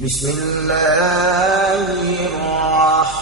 بسم الله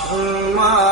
الرحمن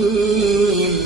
الرحيم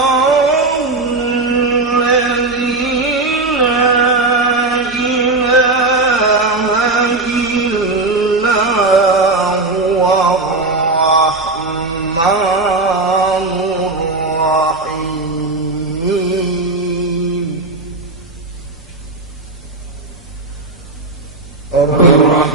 والله الذي لا إله إلا هو الرحمن الرحيم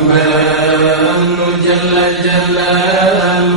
الرحمن جل جلاله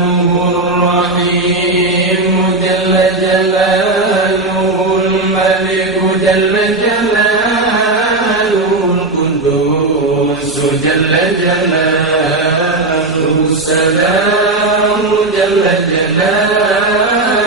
الرحيم جل جلاله الملك جل جلاله القدوس جل جلاله السلام جل جلاله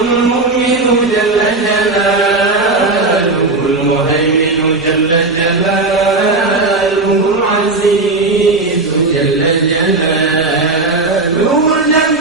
المؤمن جل جلاله المهيمن جل جلاله العزيز جل جلاله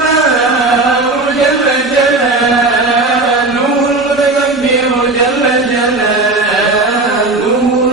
الجبار جل جلاله المتكبر جل جلاله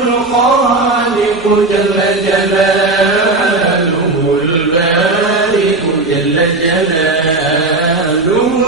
الخالق جل جلاله البارئ جل جلاله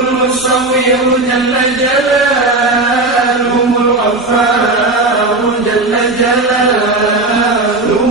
المصور جل جلاله الغفار جل جلاله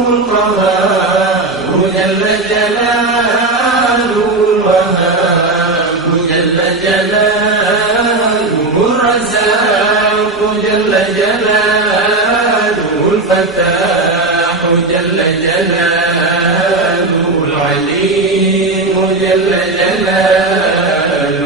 القهار جل جلاله الوهاب جل جلاله الرزاق جل جلاله الفتاح جل جلاله العليم جل جلاله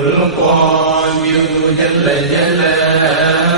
القادر جل جلاله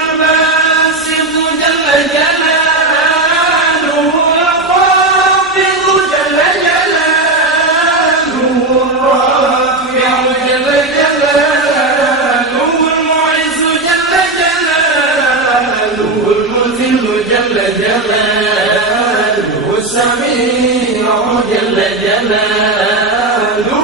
الباسط جل جلاله الخافض جل جلاله الرافع جل جلاله المعز جل جلاله المذل جل جلاله السميع جل جلاله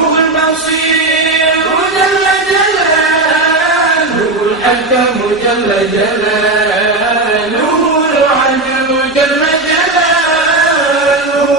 البصير جل جلاله الحكم جل جلاله العدل جل جلاله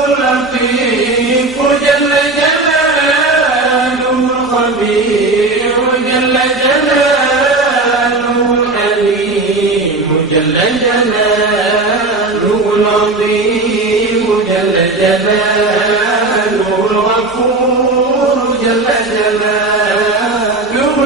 اللطيف جل جلاله الخبير جل جلاله الحليم جل جلاله العظيم جل جلاله الغفور جل جلاله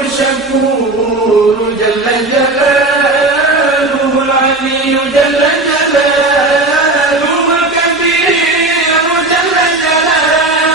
الشكور جل جلاله العلي جل جلاله الكبير جل جلاله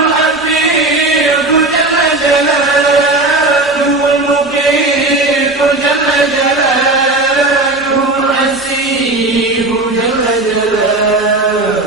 الحفيظ جل جلاله المقيت جل جلاله الحسيب جل جلاله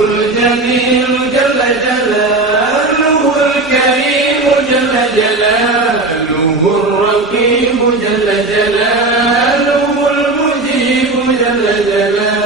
الجميل جل جلاله الكريم جل جلاله الرقيب جل جلاله المجيب جل جلاله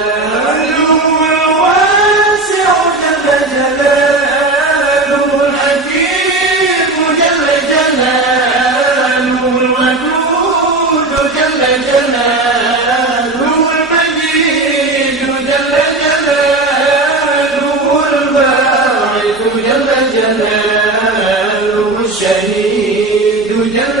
الواسع جل جلاله الحكيم جل جلاله الودود جل جلاله المجيد جل جلاله الباعث جل جلاله الشهيد جل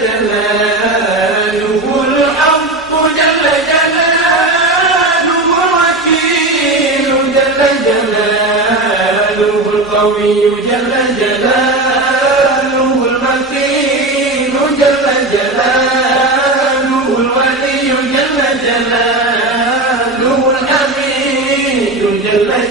جلاله الحق جل جلاله الوكيل جل جلاله القوي جل جلاله المتين جل جلاله الولي جل جلاله الحميد جل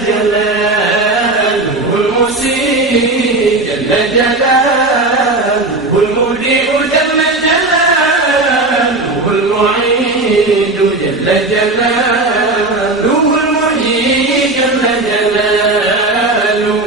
جلاله المسيء جل جلاله المبدئ جل جلاله المعيد جل جلاله المحيي جل جلاله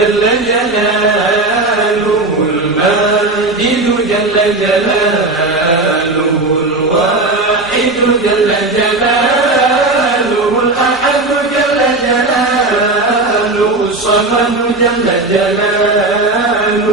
جل جلاله الماجد جل جلاله الواحد جل جلاله الأحد جل جلاله الصمد جل جلاله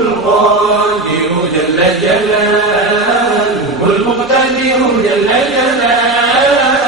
القادر جل جلاله المقتدر جل جلاله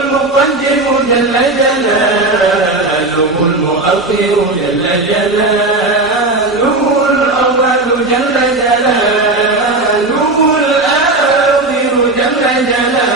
المقدم جل جلاله المؤخر جل جلاله الأول جل جلاله الآخر جل جلاله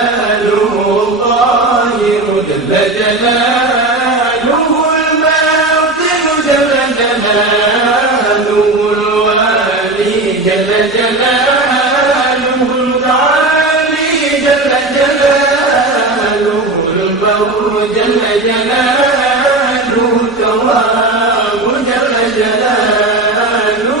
الظاهر جل جلاله الباطن جل جلاله الوالي جل جلاله العالي جل جلاله البر جل جلاله التواب جل جلاله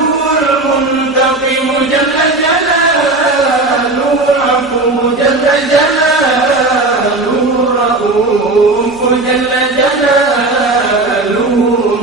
المنتقم جل جلاله العفو جل جلاله الرؤوف جل جلاله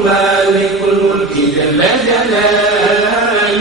مالك الملك جل جلاله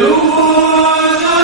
ذو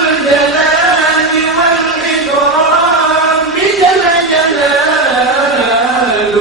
الجلال والإكرام جل جلاله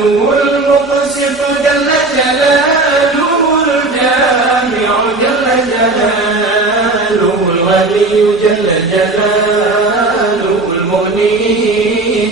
المقسط جل جلاله الجامع جل جلاله الغني جل جلاله المغني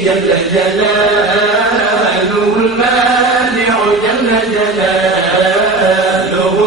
جل جلاله المانع جل جلاله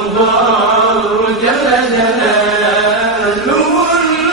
الضار جل جلاله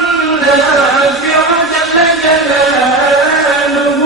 النافع جل جلاله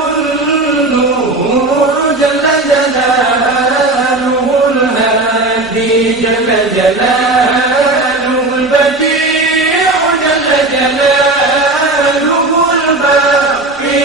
النور جل جلاله الهادي جل جلاله البديع جل جلاله الباقي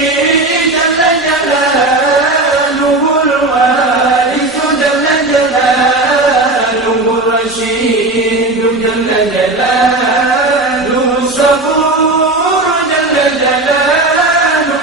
جل جلاله الوارث جل جلاله الرشيد جل جلاله الصبور جل جلاله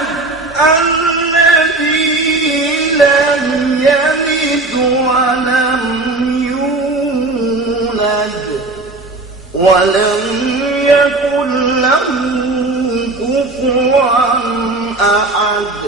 الذي لم يلد ولم يولد ولم يكن له كفوا أحد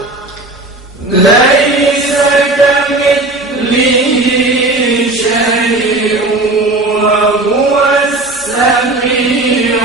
ليس كمثله شيء وهو السميع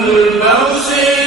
البصير